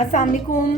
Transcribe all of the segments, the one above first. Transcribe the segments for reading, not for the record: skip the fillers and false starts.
अस्सलाम वालेकुम।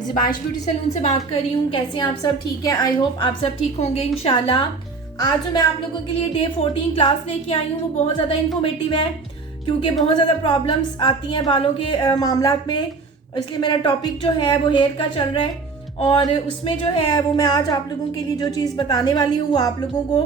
ज़िबाइश beauty salon से बात कर रही हूँ। कैसे हैं आप सब? ठीक है, आई होप आप सब ठीक होंगे इंशाल्लाह। आज जो मैं आप लोगों के लिए डे 14 क्लास लेके आई हूँ वो बहुत ज़्यादा इन्फॉर्मेटिव है, क्योंकि बहुत ज़्यादा प्रॉब्लम्स आती हैं बालों के मामलात में। इसलिए मेरा टॉपिक जो है वो हेयर का चल रहा है, और उसमें जो है वो मैं आज आप लोगों के लिए जो चीज़ बताने वाली हूँ वो आप लोगों को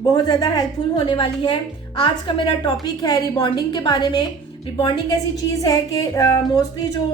बहुत ज़्यादा हेल्पफुल होने वाली है। आज का मेरा टॉपिक है रिबॉन्डिंग के बारे में। रिबॉन्डिंग ऐसी चीज़ है कि मोस्टली जो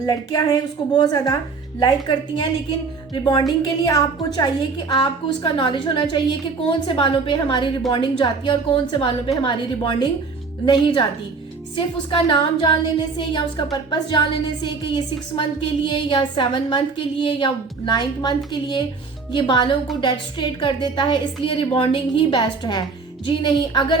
लड़कियां हैं उसको बहुत ज़्यादा लाइक करती हैं, लेकिन रिबॉन्डिंग के लिए आपको चाहिए कि आपको उसका नॉलेज होना चाहिए कि कौन से बालों पे हमारी रिबॉन्डिंग जाती है और कौन से बालों पे हमारी रिबॉन्डिंग नहीं जाती। सिर्फ उसका नाम जान लेने से या उसका पर्पस जान लेने से कि ये 6 मंथ के लिए या 7 मंथ के लिए या 9th मंथ के लिए ये बालों को डेड स्ट्रेट कर देता है, इसलिए रिबॉन्डिंग ही बेस्ट है। जी नहीं, अगर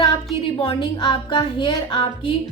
आपकी रिबॉन्डिंग, आपका हेयर, आपकी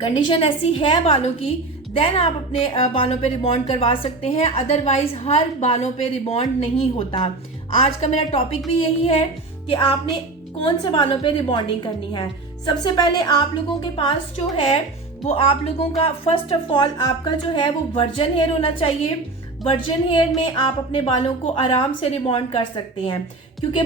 कंडीशन ऐसी है बालों की, देन आप अपने बालों पे रिबॉन्ड करवा सकते हैं। अदरवाइज हर बालों पे रिबॉन्ड नहीं होता। आज का मेरा टॉपिक भी यही है कि आपने कौन से बालों पे रिबॉन्डिंग करनी है। सबसे पहले आप लोगों के पास जो है वो आप लोगों का फर्स्ट ऑफ ऑल आपका जो है वो वर्जन हेयर होना चाहिए। वर्जन हेयर में आप अपने बालों को आराम से रिबॉन्ड कर सकते हैं, क्योंकि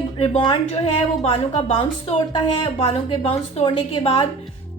रिबॉन्ड जो है वो बालों का बाउंस तोड़ता है। बालों के बाउंस तोड़ने के बाद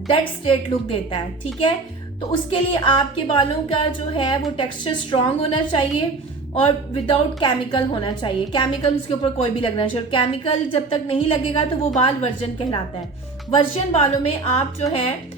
डेड स्ट्रेट लुक देता है, ठीक है। तो उसके लिए आपके बालों का जो है वो टेक्सचर स्ट्रांग होना चाहिए और विदाउट केमिकल होना चाहिए। केमिकल उसके ऊपर कोई भी लगना चाहिए। केमिकल जब तक नहीं लगेगा तो वो बाल वर्जन कहलाता है। वर्जन बालों में आप जो है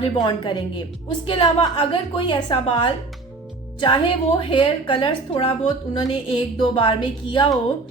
रिबॉन्ड करेंगे। उसके अलावा अगर कोई ऐसा बाल, चाहे वो हेयर कलर्स थोड़ा बहुत उन्होंने 1-2 बार में किया हो,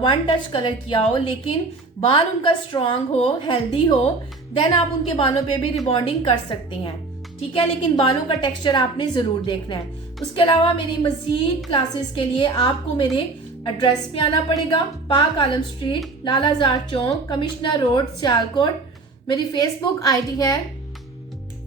1 टच कलर किया हो, लेकिन बाल उनका स्ट्रांग हो, हेल्दी हो, देन आप उनके बालों पे भी रिबॉन्डिंग कर सकते हैं, ठीक है। लेकिन बालों का टेक्सचर आपने ज़रूर देखना है। उसके अलावा मेरी मज़ीद क्लासेस के लिए आपको मेरे एड्रेस पे आना पड़ेगा। पाक आलम स्ट्रीट, लालाजार चौक, कमिश्नर रोड, सियालकोट। मेरी फेसबुक आईडी है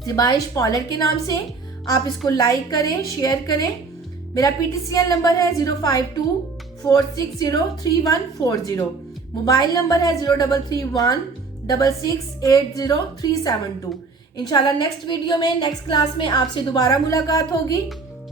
ज़िबाइश पॉलर के नाम से। आप इसको लाइक करें, शेयर करें। मेरा PTCL नंबर है 05246031440। मोबाइल नंबर है 03316680 इंशाल्लाह नेक्स्ट वीडियो में, नेक्स्ट क्लास में आपसे दोबारा मुलाकात होगी।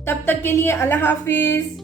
तब तक के लिए अल्लाह हाफिज।